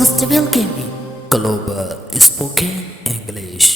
most welcome in Global Spoken English.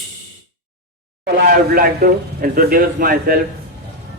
Well, I would like to introduce myself.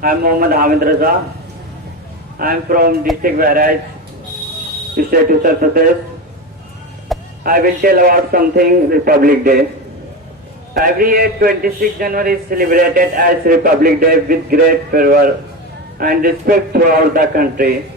I'm Mohammad Hamid Raza. I'm from district Bahraj, state Uttar Pradesh. I will tell about something Republic Day. Every year 26 January is celebrated as Republic Day with great fervor and respect throughout the country.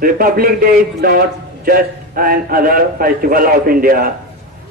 Republic Day is not just another festival of India.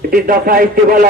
It is the festival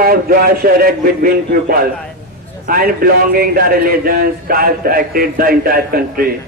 of joy shared between people and belonging the religions, caste, acted the entire country.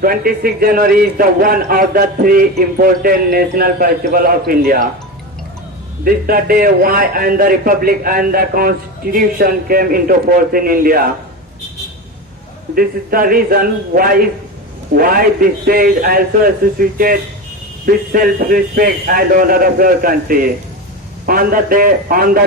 26 January is the one of the three important national festivals of India. This is the day why and the Republic and the Constitution came into force in India. This is the reason why this day is also associated with self-respect and honor of your country. On the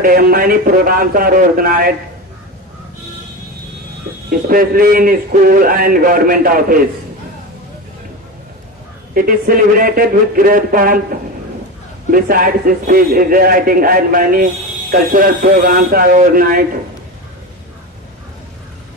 day, many programs are organized, especially in school and government office. It is celebrated with great pomp. Besides speech, writing, and many cultural programs are organized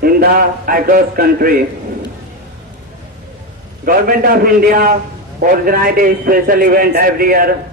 in the across country. Government of India organized a special event every year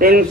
in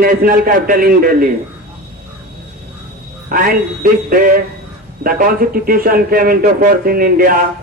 national capital in Delhi. And this day, the Constitution came into force in India.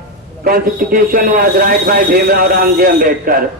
Constitution was written by Bhimrao Ramji Ambedkar.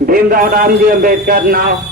Bhimrao Ramji Ambedkar, now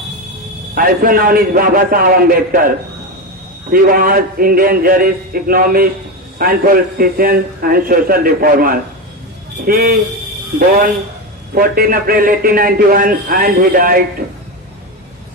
also known as Baba Saheb Ambedkar. He was Indian jurist, economist, and politician and social reformer. He born 14 April 1891 and he died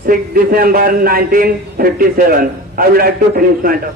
6 December 1957. I would like to finish my talk.